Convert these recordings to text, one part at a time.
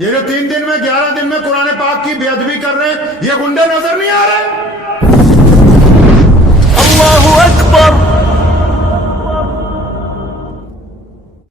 یہ جو 3 دن میں 11 دن میں قرآن پاک کی بے ادبی کر رہے ہیں، یہ گنڈے نظر نہیں آ رہے؟ اللہ اکبر۔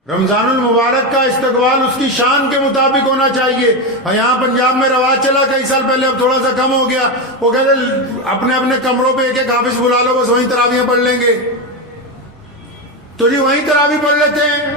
رمضان المبارک کا استقبال اس کی شان کے مطابق ہونا چاہیے۔ یہاں پنجاب میں رواج چلا کئی سال پہلے، اب تھوڑا سا کم ہو گیا، وہ کہتے اپنے اپنے کمروں پہ ایک ایک حافظ بلا لو، بس وہیں تراویحیں پڑھ لیں گے۔ تو جی وہیں تراویح پڑھ لیتے ہیں،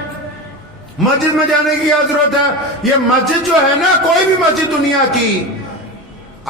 مسجد میں جانے کی کیا ضرورت ہے؟ یہ مسجد جو ہے نا، کوئی بھی مسجد دنیا کی،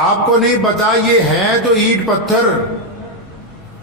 آپ کو نہیں پتا یہ ہے تو اینٹ پتھر،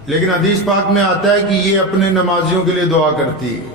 لیکن حدیث پاک میں آتا ہے کہ یہ اپنے نمازیوں کے لیے دعا کرتی ہے،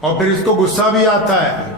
اور پھر اس کو غصہ بھی آتا ہے،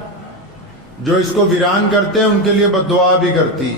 جو اس کو ویران کرتے ہیں ان کے لیے بد دعا بھی کرتی۔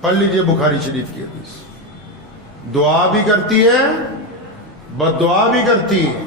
پڑھ لیجئے بخاری شریف کی حدیث، دعا بھی کرتی ہے بد دعا بھی کرتی ہے۔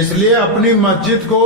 اس لیے اپنی مسجد کو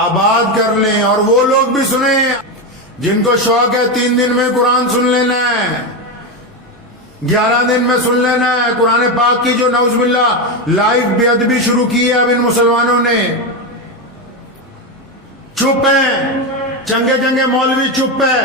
آباد کر لیں، اور وہ لوگ بھی سنیں جن کو شوق ہے 3 دن میں قرآن سن لینا ہے، 11 دن میں سن لینا ہے۔ قرآن پاک کی جو نعوذ باللہ لائیو بے ادبی شروع کی ہے اب ان مسلمانوں نے، چپ ہیں، چنگے چنگے مولوی چپ ہے۔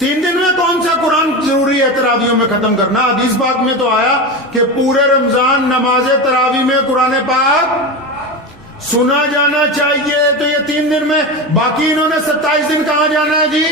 3 دن میں کون سا قرآن ضروری ہے تراویحوں میں ختم کرنا؟ حدیث پاک میں تو آیا کہ پورے رمضان نماز تراویح میں قرآن پاک سنا جانا چاہیے، تو یہ 3 دن میں، باقی انہوں نے 27 دن کہاں جانا ہے جی؟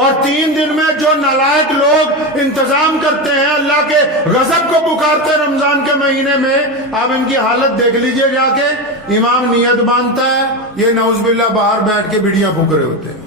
اور 3 دن میں جو نالائق لوگ انتظام کرتے ہیں، اللہ کے غضب کو پکارتے ہیں رمضان کے مہینے میں، آپ ان کی حالت دیکھ لیجئے جا کے۔ امام نیت باندھتا ہے، یہ نعوذ باللہ باہر بیٹھ کے بیڑیاں پھونک رہے ہوتے ہیں۔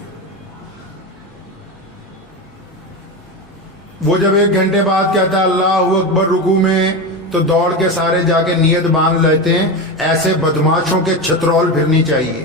وہ جب 1 گھنٹے بعد کہتا ہے اللہ اکبر رکوع میں، تو دوڑ کے سارے جا کے نیت باندھ لیتے ہیں۔ ایسے بدماشوں کے چھترول پھرنی چاہیے۔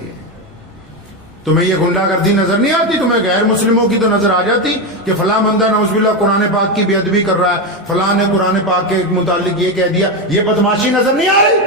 تمہیں یہ گنڈا گردی نظر نہیں آتی؟ تمہیں غیر مسلموں کی تو نظر آ جاتی کہ فلاں بندہ نعوذ باللہ قرآن پاک کی بے ادبی کر رہا ہے، فلاں نے قرآن پاک کے متعلق یہ کہہ دیا، یہ بدماشی نظر نہیں آ رہی؟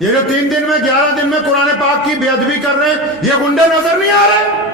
یہ جو 3 دن میں 11 دن میں قرآن پاک کی بے ادبی کر رہے ہیں، یہ گنڈے نظر نہیں آ رہے؟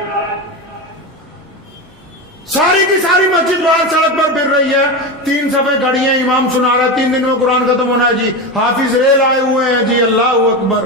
ساری کی ساری مسجد باہر سڑک پر پھر رہی ہے، 3 صفحے کھڑی ہیں، امام سنا رہا ہے، 3 دن میں قرآن ختم ہونا ہے جی، حافظ ریل آئے ہوئے ہیں جی، اللہ اکبر۔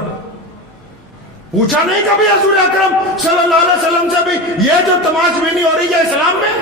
پوچھا نہیں کبھی حضور اکرم صلی اللہ علیہ وسلم سے بھی یہ جو تماش بینی ہو رہی ہے اسلام میں،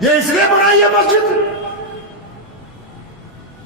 یہ اس لیے بنائی ہے مسجد؟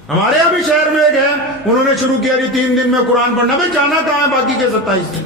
ہمارے یہاں بھی شہر میں ایک ہے، انہوں نے شروع کیا جی 3 دن میں قرآن پڑھنا۔ بھائی جانا کہاں ہے باقی کے 27 دن؟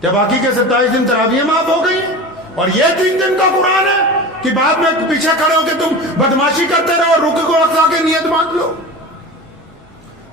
کیا باقی کے 27 دن تراویح معاف ہو گئی ہیں؟ اور یہ 3 دن کا قرآن ہے کہ بعد میں پیچھے کھڑے ہو کے تم بدماشی کرتے رہو، رک کو اقصا کے نیت باندھ لو۔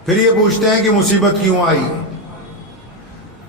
پھر یہ پوچھتے ہیں کہ مصیبت کیوں آئی؟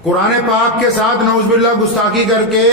قرآن پاک کے ساتھ نعوذ باللہ گستاخی کر کے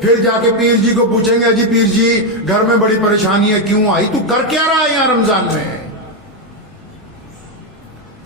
پھر جا کے پیر جی کو پوچھیں گے جی پیر جی گھر میں بڑی پریشانی ہے، کیوں آئی؟ تو کر کیا رہا ہے یہاں رمضان میں؟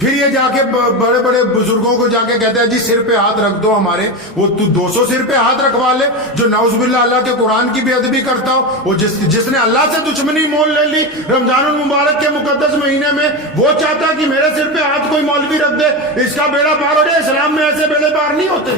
پھر یہ جا کے بڑے بڑے بزرگوں کو جا کے کہتا ہے جی سر پہ ہاتھ رکھ دو ہمارے، وہ تو 200 سر پہ ہاتھ رکھوا لے جو نعوذ باللہ اللہ کے قرآن کی بے ادبی کرتا ہو۔ وہ جس نے اللہ سے دشمنی مول لے لی رمضان المبارک کے مقدس مہینے میں، وہ چاہتا ہے کہ میرے سر پہ ہاتھ کوئی مولوی رکھ دے، اس کا بیڑا پار ہو جائے۔ اسلام میں ایسے بیڑے پار نہیں ہوتے۔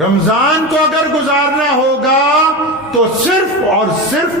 رمضان کو اگر گزارنا ہوگا تو صرف اور صرف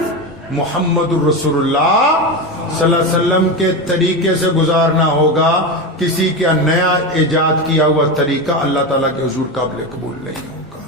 محمد الرسول اللہ صلی اللہ علیہ وسلم کے طریقے سے گزارنا ہوگا۔ کسی کا نیا ایجاد کیا ہوا طریقہ اللہ تعالیٰ کے حضور قابل قبول نہیں ہوگا۔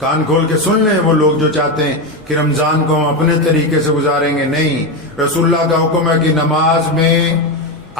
کان کھول کے سن لیں وہ لوگ جو چاہتے ہیں کہ رمضان کو ہم اپنے طریقے سے گزاریں گے، نہیں۔ رسول اللہ کا حکم ہے کہ نماز میں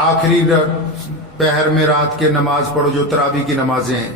آخری پہر میں رات کے نماز پڑھو، جو تراویح کی نمازیں ہیں۔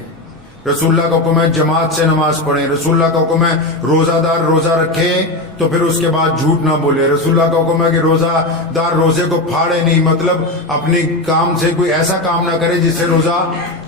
رسول اللہ کا حکم ہے جماعت سے نماز پڑھیں۔ رسول اللہ کا حکم ہے روزہ دار روزہ رکھیں تو پھر اس کے بعد جھوٹ نہ بولے۔ رسول اللہ کا حکم ہے کہ روزہ دار روزے کو پھاڑے نہیں، مطلب اپنی کام سے کوئی ایسا کام نہ کرے جس سے روزہ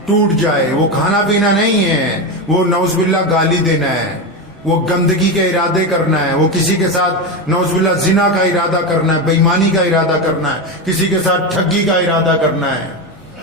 ٹوٹ جائے۔ وہ کھانا پینا نہیں ہے، وہ نعوذ باللہ گالی دینا ہے، وہ گندگی کے ارادے کرنا ہے، وہ کسی کے ساتھ نعوذ باللہ زنا کا ارادہ کرنا ہے، بے ایمانی کا ارادہ کرنا ہے، کسی کے ساتھ ٹھگی کا ارادہ کرنا ہے۔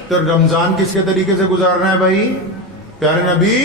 تو رمضان کس کے طریقے سے گزارنا ہے بھائی؟ پیارے نبی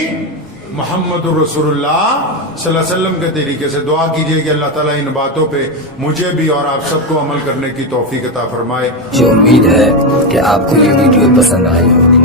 محمد الرسول اللہ صلی اللہ علیہ وسلم کے طریقے سے۔ دعا کیجئے کہ اللہ تعالیٰ ان باتوں پہ مجھے بھی اور آپ سب کو عمل کرنے کی توفیق عطا فرمائے۔ مجھے امید ہے کہ آپ کو یہ ویڈیو پسند آئی ہوگی۔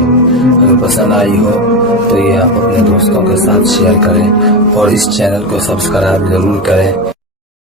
اگر پسند آئی ہو تو یہ آپ اپنے دوستوں کے ساتھ شیئر کریں اور اس چینل کو سبسکرائب ضرور کریں۔